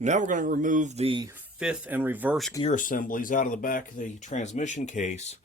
Now we're going to remove the fifth and reverse gear assemblies out of the back of the transmission case.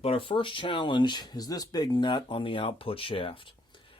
But our first challenge is this big nut on the output shaft.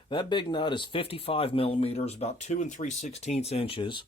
That big nut is 55 millimeters, about 2 3/16 inches.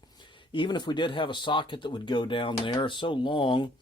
Even if we did have a socket that would go down there, it's so long,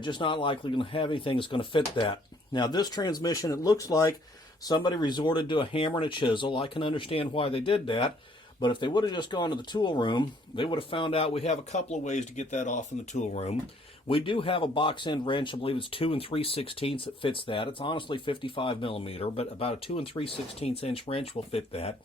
just not likely going to have anything that's going to fit that. Now this transmission, it looks like somebody resorted to a hammer and a chisel. I can understand why they did that. But if they would have just gone to the tool room, they would have found out we have a couple of ways to get that off in the tool room. We do have a box end wrench, I believe it's 2 3/16 that fits that. It's honestly 55 millimeter, but about a 2 3/16 inch wrench will fit that.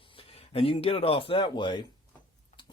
And you can get it off that way.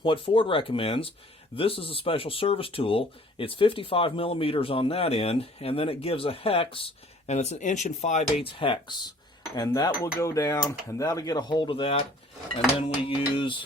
What Ford recommends, this is a special service tool. It's 55 millimeters on that end, and then it gives a hex, and it's an 1 5/8 hex. And that will go down, and that'll get a hold of that, and then we use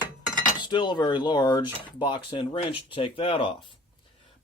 still a very large box end wrench to take that off.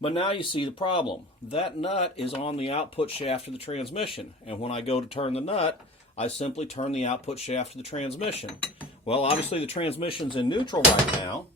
But now you see the problem. That nut is on the output shaft of the transmission, and when I go to turn the nut, I simply turn the output shaft of the transmission. Well, obviously the transmission's in neutral right now,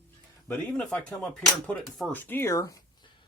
but even if I come up here and put it in first gear,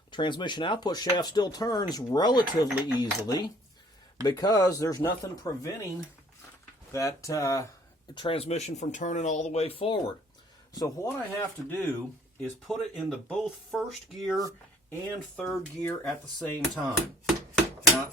transmission output shaft still turns relatively easily because there's nothing preventing that transmission from turning all the way forward. So what I have to do is put it into both first gear and third gear at the same time. Now,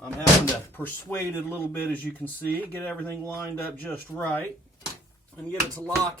I'm having to persuade it a little bit, as you can see, get everything lined up just right, and get it to lock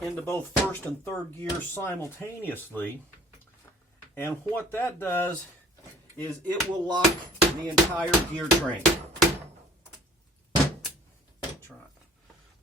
into both first and third gear simultaneously. And what that does is it will lock the entire gear train.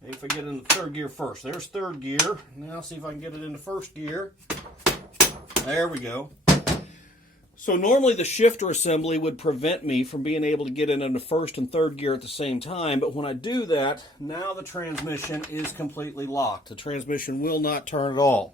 If I get it into third gear first. There's third gear. Now see if I can get it into first gear. There we go. So normally the shifter assembly would prevent me from being able to get it into first and third gear at the same time, but when I do that, now the transmission is completely locked. The transmission will not turn at all.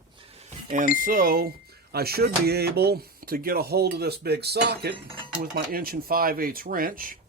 And so I should be able to get a hold of this big socket with my 1 5/8 wrench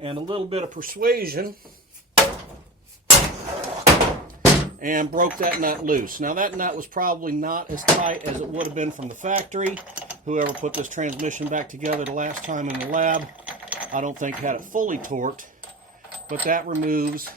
and a little bit of persuasion, and broke that nut loose. Now that nut was probably not as tight as it would have been from the factory. Whoever put this transmission back together the last time in the lab, I don't think had it fully torqued, but that removes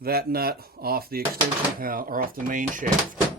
that nut off the extension housing, or off the main shaft.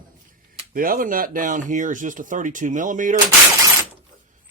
The other nut down here is just a 32 millimeter,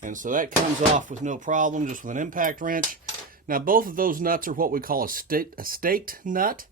and so that comes off with no problem, just with an impact wrench. Now both of those nuts are what we call a staked nut.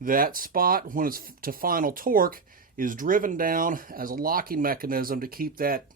That spot, when it's to final torque, is driven down as a locking mechanism to keep that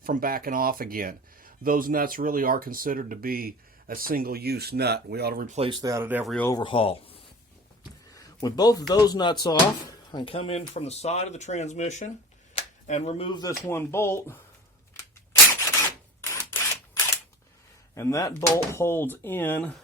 from backing off again. Those nuts really are considered to be a single-use nut. We ought to replace that at every overhaul. With both of those nuts off, I can come in from the side of the transmission and remove this one bolt. And that bolt holds in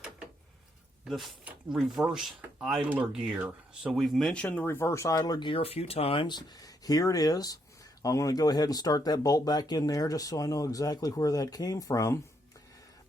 the reverse idler gear. So we've mentioned the reverse idler gear a few times. Here it is. I'm going to go ahead and start that bolt back in there just so I know exactly where that came from.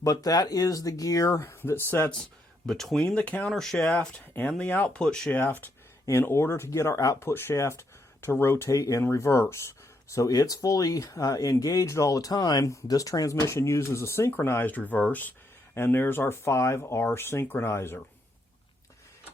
But that is the gear that sets between the counter shaft and the output shaft in order to get our output shaft to rotate in reverse. So it's fully engaged all the time. This transmission uses a synchronized reverse, and there's our 5R synchronizer.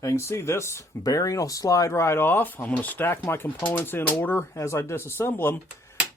And you can see this bearing will slide right off. I'm going to stack my components in order as I disassemble them,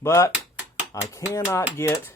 but I cannot get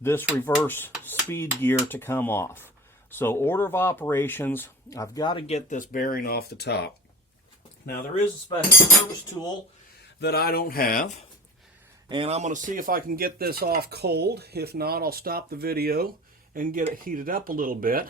this reverse speed gear to come off. So order of operations, I've got to get this bearing off the top. Now there is a special service tool that I don't have, and I'm going to see if I can get this off cold. If not, I'll stop the video and get it heated up a little bit.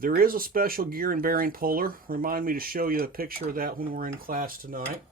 There is a special gear and bearing puller. Remind me to show you a picture of that when we're in class tonight.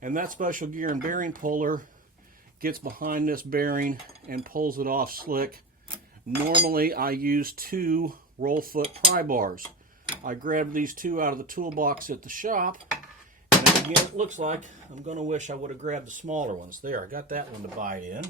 And that special gear and bearing puller gets behind this bearing and pulls it off slick. Normally I use 2 roll foot pry bars. I grabbed these 2 out of the toolbox at the shop, and again it looks like I'm going to wish I would have grabbed the smaller ones. There, I got that one to bite in.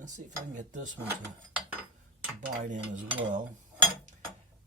Let's see if I can get this one to bite in as well.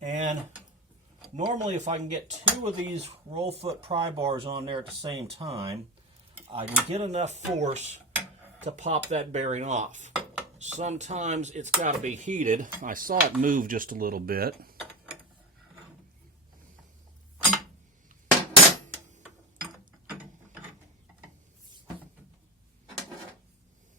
And normally if I can get 2 of these roll foot pry bars on there at the same time, I can get enough force to pop that bearing off. Sometimes it's got to be heated. I saw it move just a little bit.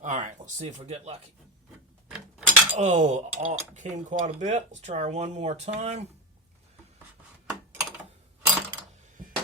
All right, let's see if we get lucky. Oh, came quite a bit. Let's try her one more time.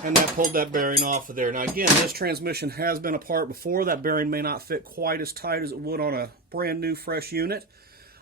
And that pulled that bearing off of there. Now again, this transmission has been apart before. That bearing may not fit quite as tight as it would on a brand new fresh unit.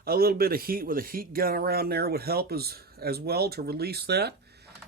A little bit of heat with a heat gun around there would help as well to release that.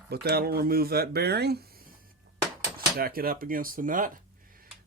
But that'll remove that bearing. Stack it up against the nut.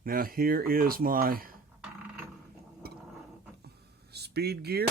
Now here is my speed gear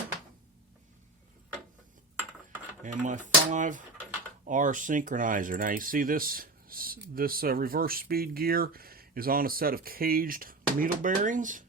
and my 5R synchronizer. Now you see this reverse speed gear is on a set of caged needle bearings.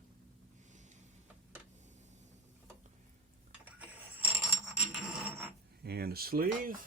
And a sleeve.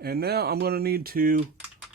And now I'm going to need to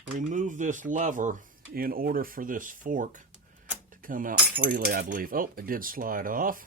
remove this lever in order for this fork to come out freely, I believe. Oh, it did slide off.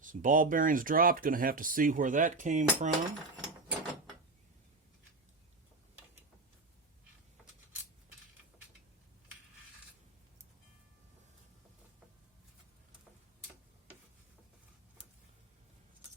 Some ball bearings dropped. Going to have to see where that came from.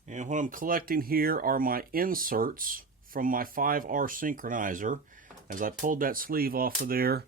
And what I'm collecting here are my inserts from my 5R synchronizer. As I pulled that sleeve off of there,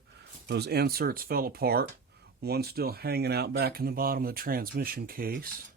those inserts fell apart. One still hanging out back in the bottom of the transmission case.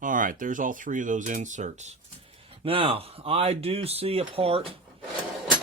All right, there's all three of those inserts. Now, I do see a part.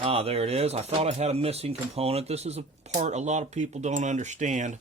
Ah, there it is. I thought I had a missing component. This is a part a lot of people don't understand.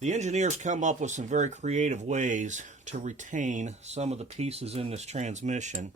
The engineers come up with some very creative ways to retain some of the pieces in this transmission.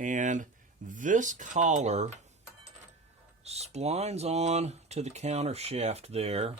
And this collar splines on to the counter shaft there.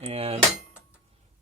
And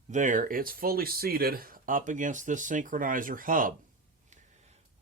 there, it's fully seated up against this synchronizer hub.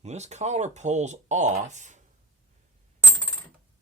When this collar pulls off,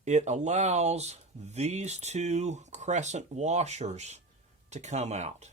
it allows these two crescent washers to come out.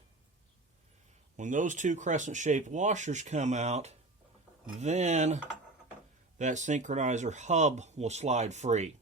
When those two crescent-shaped washers come out, then that synchronizer hub will slide free.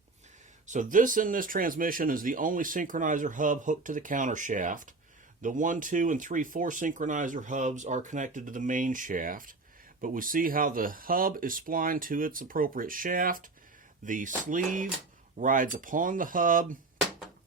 So this in this transmission is the only synchronizer hub hooked to the counter shaft. The 1, 2, and 3, 4 synchronizer hubs are connected to the main shaft. But we see how the hub is splined to its appropriate shaft. The sleeve rides upon the hub,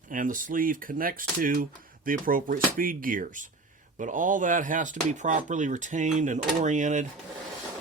and the sleeve connects to the appropriate speed gears. But all that has to be properly retained and oriented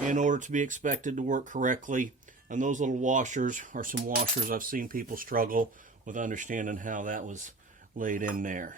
in order to be expected to work correctly. And those little washers are some washers I've seen people struggle with understanding how that was laid in there.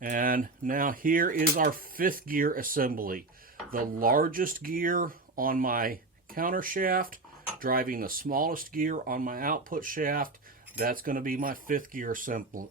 And now here is our 5th gear assembly. The largest gear on my counter shaft, driving the smallest gear on my output shaft. That's going to be my 5th gear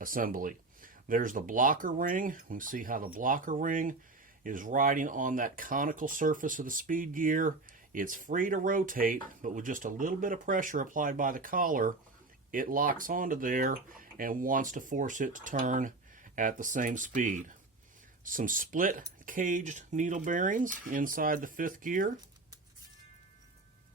assembly. There's the blocker ring. We can see how the blocker ring is riding on that conical surface of the speed gear. It's free to rotate, but with just a little bit of pressure applied by the collar, it locks onto there and wants to force it to turn at the same speed. Some split caged needle bearings inside the 5th gear.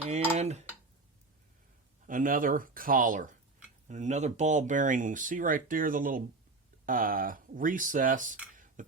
And another collar. And another ball bearing. We can see right there the little recess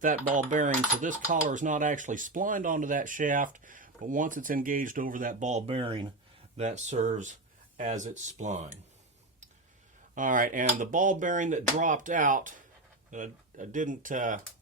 that ball bearing. So this collar is not actually splined onto that shaft, but once it's engaged over that ball bearing, that serves as its spline. Alright, and the ball bearing that dropped out, I didn't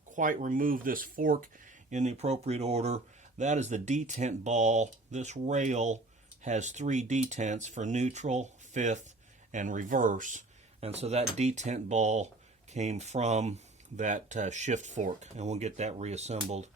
quite remove this fork in the appropriate order. That is the detent ball. This rail has 3 detents for neutral, 5th, and reverse. And so that detent ball came from that shift fork. And we'll get that reassembled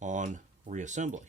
on reassembly.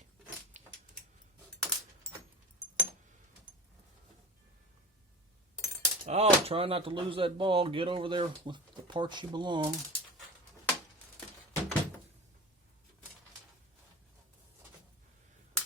Oh, try not to lose that ball. Get over there with the parts you belong.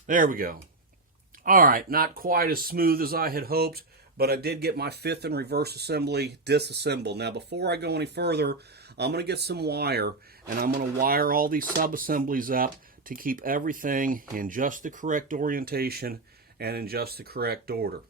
There we go. All right, not quite as smooth as I had hoped, but I did get my fifth and reverse assembly disassembled. Now, before I go any further, I'm going to get some wire, and I'm going to wire all these sub-assemblies up to keep everything in just the correct orientation and in just the correct order.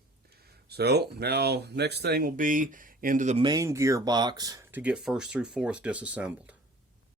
So now, next thing will be into the main gearbox to get first through fourth disassembled.